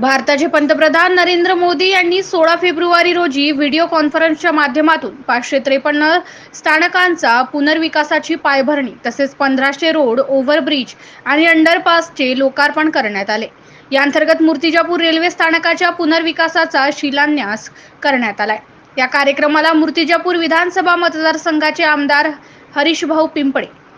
भारताचे पंतप्रधान नरेंद्र मोदी यांनी 16 फेब्रुवारी रोजी व्हिडिओ कॉन्फरन्सच्या माध्यमातून 553 स्थानकांचा पुनर्विकासाची पायाभरणी तसेच 1500 रोड, ओव्हरब्रिज आणि अंडरपासचे लोकार्पण करण्यात आले. या अंतर्गत मूर्तिजापूर रेल्वे स्थानकाच्या पुनर्विकासाचा शिलान्यास करण्यात आलाय. या कार्यक्रमाला मूर्तिजापूर विधानसभा मतदारसंघाचे आमदार हरीशभाऊ पिंपळे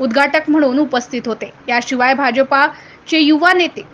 उद्घाटक म्हणून उपस्थित होते. याशिवाय भाजपाचे युवा नेते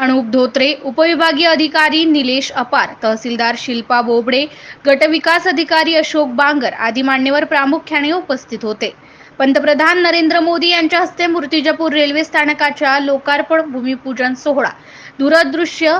अनुप धोत्रे, उपविभागीय अधिकारी निलेश अपार, तहसीलदार शिल्पा बोबडे, गटविकास अधिकारी अशोक बांगर आदी मान्यवर प्रामुख्याने उपस्थित होते. पंतप्रधान नरेंद्र मोदी यांच्या हस्ते मूर्तिजापूर रेल्वे स्थानकाच्या लोकार्पण भूमिपूजन सोहळा दूरदृश्य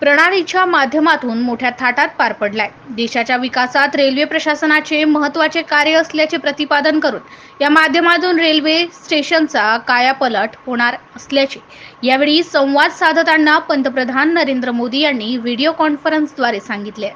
प्रणालीच्या माध्यमातून मोठ्या थाटात पार पडलाय. देशाच्या विकासात रेल्वे प्रशासनाचे महत्त्वाचे कार्य असल्याचे प्रतिपादन करून या माध्यमातून रेल्वे स्टेशनचा कायापालट होणार असल्याचे यावेळी संवाद साधताना पंतप्रधान नरेंद्र मोदी यांनी व्हिडिओ कॉन्फरन्सद्वारे सांगितले.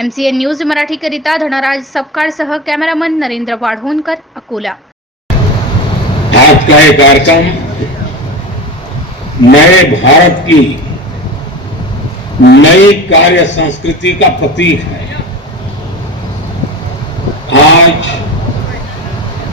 MCN न्यूज मराठी करिता धनराज सपकाळसह कॅमेरामन नरेंद्र वाढवणकर, अकोला. आज का ये कार्यक्रम नए भारत की नई कार्य संस्कृति का प्रतीक है. आज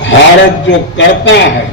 भारत जो करता है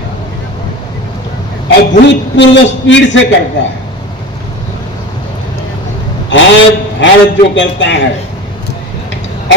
अभूतपूर्व स्पीड से करता है. आज भारत जो करता है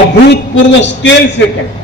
अभूतपूर्व स्केल से करता है.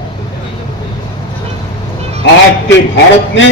आज के भारत ने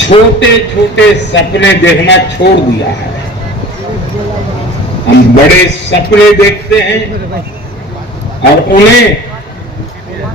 छोटे छोटे सपने देखना छोड़ दिया है. हम बड़े सपने देखते हैं और उन्हें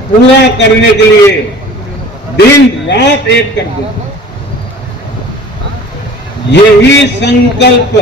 पूरा करने के लिए दिन रात एक कर देते हैं. यही संकल्प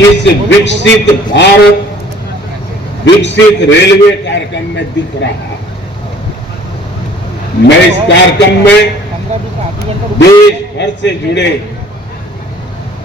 इस विकसित भारत, विकसित रेलवे कार्यक्रम में दिख रहा है. मैं इस कार्यक्रम में देश भर से जुड़े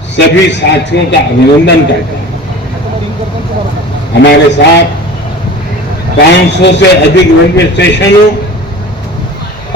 सभी साथियों का अभिनंदन करता हूं. हमारे साथ 500 से अधिक रेलवे स्टेशनों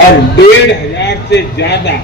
और 1500 से ज्यादा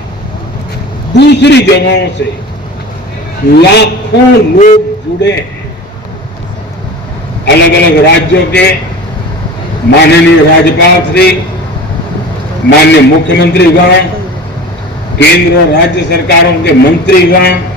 दूसरी जगहों से लाखों लोग जुड़े हैं. अलग अलग राज्यों के माननीय राज्यपाल श्री, माननीय मुख्यमंत्रीगण, केंद्र और राज्य सरकारों के मंत्रीगण,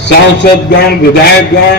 सांसदगण, विधायकगण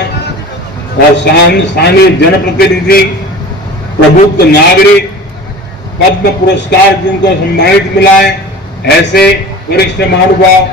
और स्थानीय जनप्रतिनिधि, प्रबुद्ध नागरिक, पद्म पुरस्कार जिनको सम्मानित मिला है, ऐसे वरिष्ठ महानुभाव,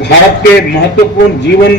भारत के महत्वपूर्ण जीवन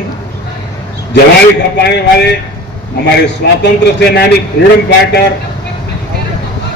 जवानी खपाने वाले हमारे स्वतंत्र सेनानी, फ्रीडम फाइटर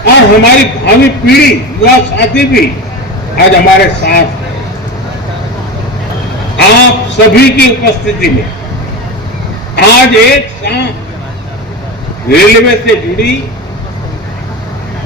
और हमारी भावी पीढ़ी, युवा साथी भी आज हमारे साथ हैं. आप सभी की उपस्थिति में आज एक साथ रेलवे से जुड़ी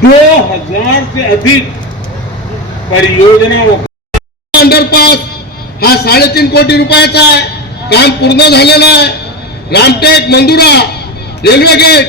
2000 से अधिक परियोजनाओं. अंडरपास हा 3.5 कोटी रुपयाचा आहे. काम पूर्ण झालेलं आहे. रामटेक मंदुरा रेल्वे गेट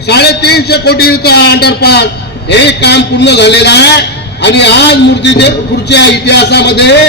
350 कोटीचा अंडरपास, हे काम पूर्ण झालेलं आहे. आणि आज मूर्तिजापूरच्या इतिहासामध्ये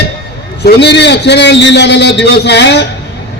सोनेरी अक्षराने लिहिलेला दिवस आहे.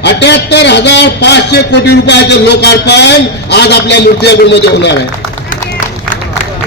78,500 कोटी रुपयाचे लोकार्पण आज आपल्या मूर्तिजापूरमध्ये होणार आहे.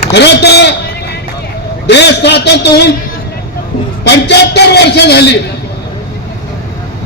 खरं तर देश स्वातंत्र्य होऊन 75 वर्ष झाली,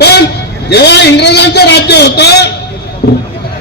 पण जेव्हा इंग्रजांचं राज्य होतं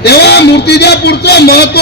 तेव्हा मूर्तिजापूरचं महत्व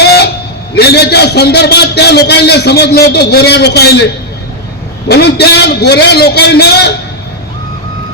रेल्वेच्या संदर्भात त्या लोकांना समजलं होतं, गोऱ्या लोकांना. म्हणून त्या गोऱ्या लोकांना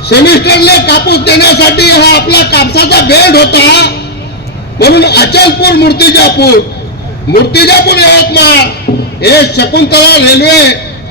सेमिस्टरला कापूस देण्यासाठी हा आपला कापसाचा बेल्ट होता. म्हणून अचलपूर मूर्तिजापूर, मूर्तिजापूर यवतमाळ हे शकुंतला रेल्वे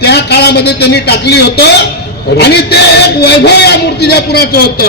त्या काळामध्ये त्यांनी टाकली होतं आणि ते एक वैभव या मूर्तिजापुराचं होतं.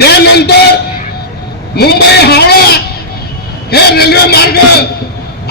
त्यानंतर मुंबई हावडा हे रेल्वे मार्ग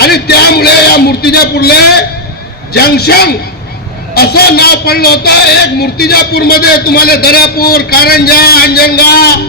आणि त्यामुळे या मूर्तिजापूरला जंक्शन असं नाव पडलं होतं. एक मूर्तिजापूरमध्ये तुम्हाला दर्यापूर, कारंजा, अंजनगाव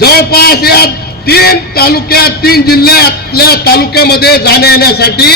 जवळपास या 3 तालुक्यात, 3 जिल्ह्यातल्या तालुक्यामध्ये जाण्या येण्यासाठी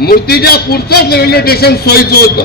मूर्तिजापूरचं रेल्वे स्टेशन सोयीचं होतं.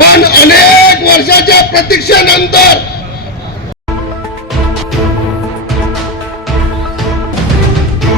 पण अनेक वर्षाच्या प्रतीक्षेनंतर